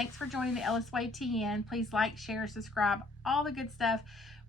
Thanks for joining the Ellis Way TN. Please like, share, subscribe, all the good stuff.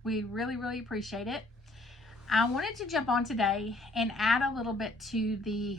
We really appreciate it. I wanted to jump on today and add a little bit to the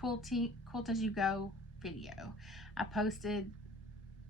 Quilt As You Go video. I posted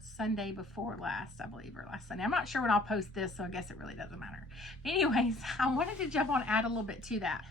Sunday before last, I believe, or last Sunday. I'm not sure when I'll post this, so I guess it really doesn't matter. Anyways, I wanted to jump on and add a little bit to that.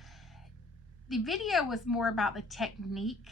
The video was more about the technique.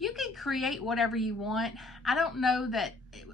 You can create whatever you want. I don't know that it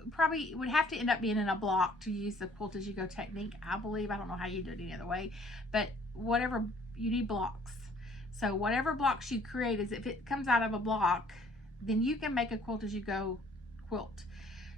would have to end up being in a block to use the Quilt As You Go technique, I believe. I don't know how you do it any other way, but whatever, you need blocks. So whatever blocks you create, is if it comes out of a block, then you can make a Quilt As You Go quilt.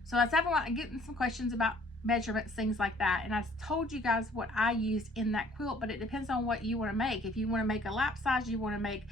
So I was getting some questions about measurements, things like that, and I told you guys what I used in that quilt, but it depends on what you want to make. If you want to make a lap size, you want to make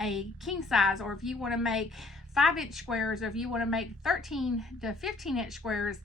a king size, or if you want to make 5-inch squares, or if you want to make 13 to 15-inch squares,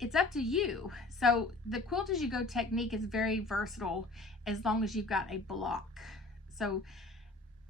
it's up to you. So the Quilt As You Go technique is very versatile as long as you've got a block. So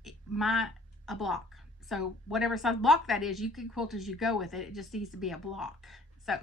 a block. So whatever size block that is, you can quilt as you go with it. It just needs to be a block. So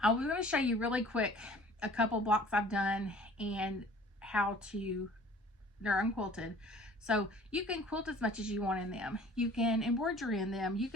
I was going to show you really quick a couple blocks I've done and how they're unquilted. So you can quilt as much as you want in them. You can embroidery in them. You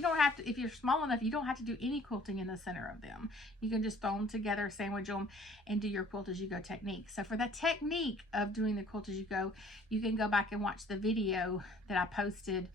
don't have to, if you're small enough, you don't have to do any quilting in the center of them. You can just throw them together, sandwich them, and do your Quilt As You Go technique. So for the technique of doing the Quilt As You Go, you can go back and watch the video that I posted,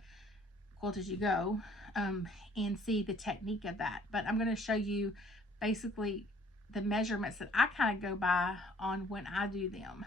Quilt As You Go, and see the technique of that. But I'm going to show you basically the measurements that I kind of go by on when I do them.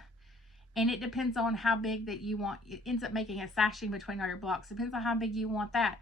And it depends on how big that you want. It ends up making a sashing between all your blocks. Depends on how big you want that.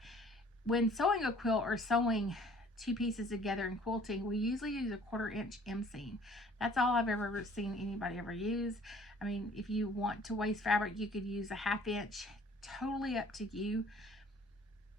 When sewing a quilt or sewing two pieces together in quilting, we usually use a 1/4 inch inseam. That's all I've ever seen anybody ever use. I mean, if you want to waste fabric, you could use a 1/2 inch. Totally up to you.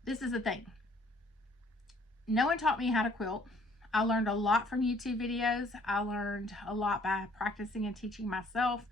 This is the thing. No one taught me how to quilt. I learned a lot from YouTube videos. I learned a lot by practicing and teaching myself.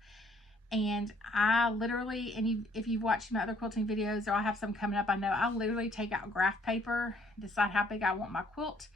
And I literally, if you've watched my other quilting videos, or I have some coming up, I know I literally take out graph paper, decide how big I want my quilt.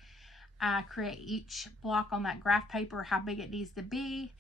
I create each block on that graph paper, how big it needs to be.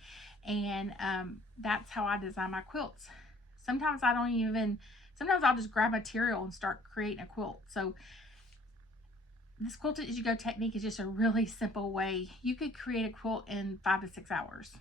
And that's how I design my quilts. Sometimes I'll just grab material and start creating a quilt. So this Quilt As You Go technique is just a really simple way. You could create a quilt in 5 to 6 hours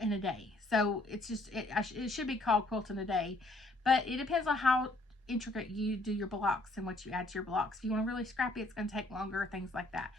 in a day. So it's just, it should be called Quilt in a Day, but it depends on how intricate you do your blocks and what you add to your blocks. If you want to really scrappy, it's going to take longer, things like that.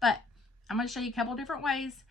But I'm going to show you a couple different ways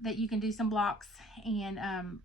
that you can do some blocks. And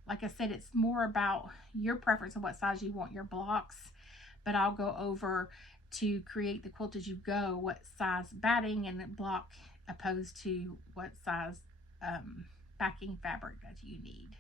like I said, it's more about your preference of what size you want your blocks, but I'll go over to create the Quilt As You Go, what size batting and block opposed to what size backing fabric that you need.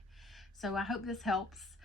So I hope this helps.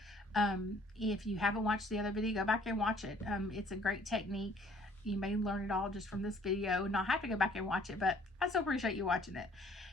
If you haven't watched the other video, go back and watch it. It's a great technique. You may learn it all just from this video and not have to go back and watch it, but I still appreciate you watching it.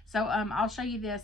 So I'll show you this.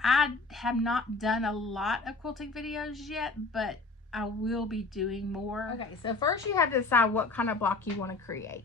I have not done a lot of quilting videos yet, but I will be doing more. Okay, so first you have to decide what kind of block you want to create.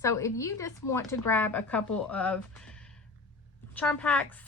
So if you just want to grab a couple of charm packs,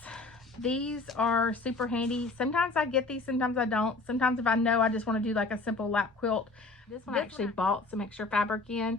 these are super handy. Sometimes I get these, sometimes I don't. Sometimes if I know I just want to do like a simple lap quilt. This one I actually bought some extra fabric in.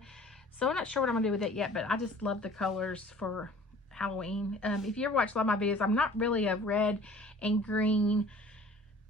So I'm not sure what I'm going to do with it yet, but I just love the colors for Halloween. If you ever watch a lot of my videos, I'm not really a red and green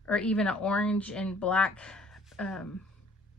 or even an orange and black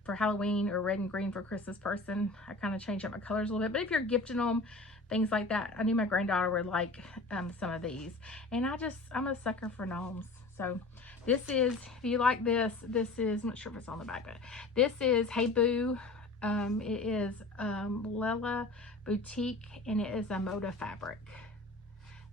for Halloween, or red and green for Christmas person. I kind of change up my colors a little bit. But if you're gifting them, things like that, I knew my granddaughter would like some of these. And I'm a sucker for gnomes. So this is, if you like this is, I'm not sure if it's on the back, but this is Hey Boo. It is Lella Boutique, and it is a Moda fabric.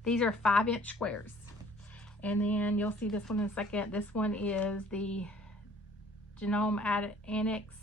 These are 5-inch squares. And then you'll see this one in a second. This one is the Genome Annex,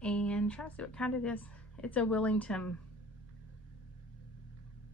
and try to see what kind it is. It's a Wellington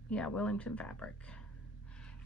fabric.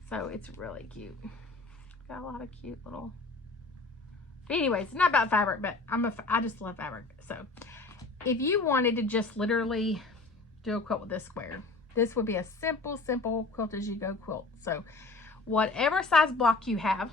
So it's really cute. Got a lot of cute little, but anyways, it's not about fabric, but I just love fabric. So if you wanted to just literally do a quilt with this square, This would be a simple quilt as you go quilt. So whatever size block you have.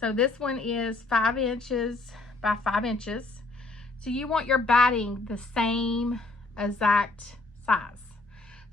So this one is 5 inches by 5 inches. So you want your batting the same exact size.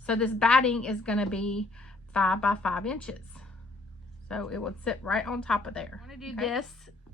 So this batting is going to be 5 by 5 inches. So it would sit right on top of there. You want to do this,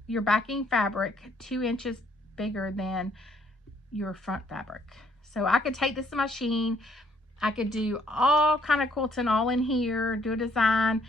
your backing fabric 2 inches bigger than your front fabric. So I could take this to my machine. I could do all kind of quilting all in here, do a design.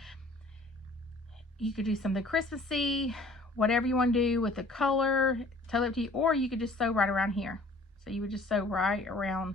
You could do something Christmassy, whatever you want to do with the color, totally up to you. Or you could just sew right around here. So you would just sew right around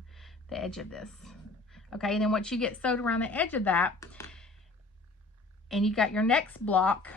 the edge of this. Okay, and then once you get sewed around the edge of that, and you got your next block,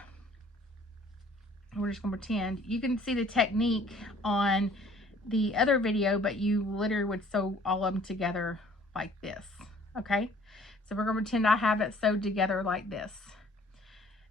we're just going to pretend. You can see the technique on the other video, but you literally would sew all of them together like this. Okay, so we're going to pretend I have it sewed together like this.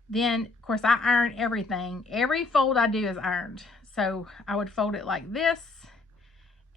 Then, of course, I iron everything. Every fold I do is ironed. So I would fold it like this,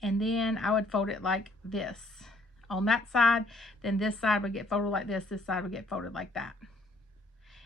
and then I would fold it like this on that side. Then this side would get folded like this. This side would get folded like that.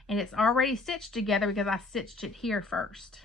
And it's already stitched together because I stitched it here first.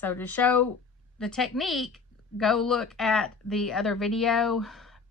So to show the technique, go look at the other video.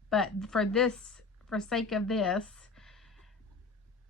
But for sake of this,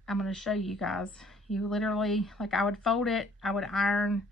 I'm going to show you guys. You literally, like I would fold it, I would iron,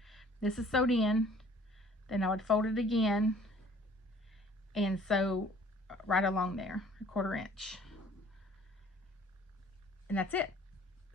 this is sewed in, then I would fold it again and sew right along there, 1/4 inch. And that's it.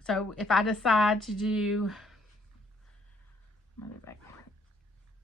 So if I decide to do,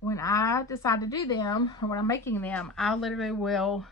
when I decide to do them, or when I'm making them, I literally will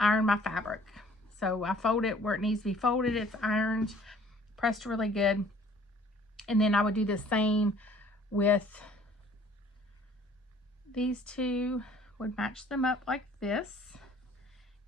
iron my fabric. So I fold it where it needs to be folded, it's ironed, pressed really good. And then I would do the same with these two, would match them up like this,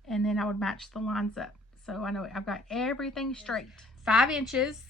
and then I would match the lines up. So I know I've got everything straight. 5 inches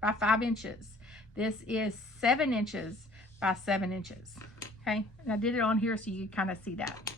by 5 inches. This is 7 inches by 7 inches. Okay, and I did it on here so you can kind of see that.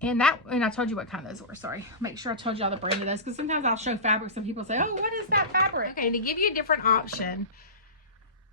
And I told you what kind those were. Sorry, make sure I told y'all the brand of those, because sometimes I'll show fabrics and people say, oh, what is that fabric? Okay, to give you a different option,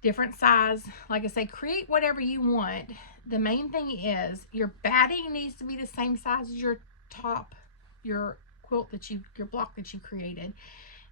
different size, like I say, create whatever you want. The main thing is your batting needs to be the same size as your top, your quilt that your block that you created.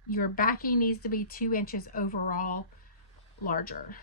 Your backing needs to be 2 inches overall larger.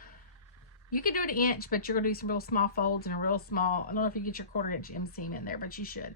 You can do an inch, but you're going to do some real small folds and a real small, I don't know if you get your 1/4 inch inseam in there, but you should.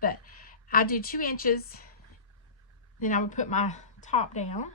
But I do 2 inches, then I would put my top down.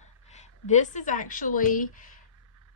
This is actually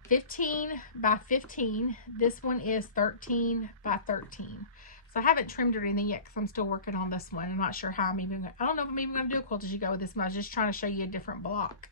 15 by 15. This one is 13 by 13. So I haven't trimmed or anything yet because I'm still working on this one. I'm not sure how I'm even going to, I don't know if I'm even going to do a quilt as you go with this one. I was just trying to show you a different block.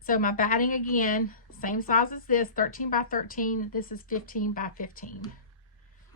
So my batting again, same size as this, 13 by 13. This is 15 by 15.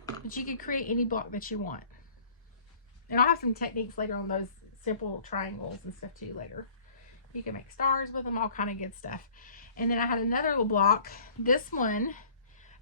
But you can create any block that you want. And I'll have some techniques later on those simple triangles and stuff too later. You can make stars with them, all kind of good stuff. And then I had another little block. This one,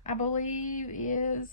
I believe, is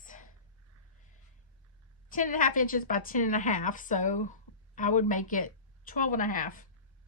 10.5 inches by 10.5. So I would make it 12.5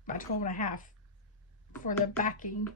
by 12.5 for the backing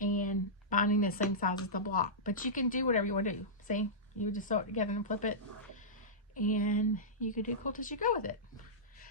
and binding the same size as the block. But you can do whatever you want to do. See, you would just sew it together and flip it, and you could do quilt as you go with it.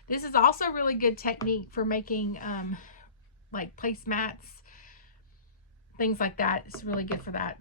This is also really good technique for making like placemats, things like that. It's really good for that.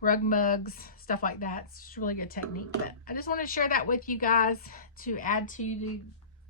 Rug mugs, stuff like that. It's really good technique. But I just wanted to share that with you guys to add to the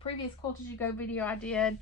previous quilt as you go video I did,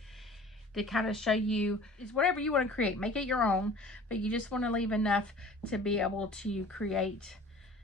to kind of show you is whatever you want to create, make it your own, but you just want to leave enough to be able to create,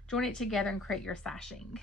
join it together and create your sashing.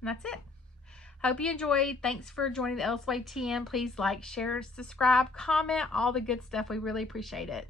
And that's it. Hope you enjoyed. Thanks for joining the Elseway TM. Please like, share, subscribe, comment, all the good stuff. We really appreciate it.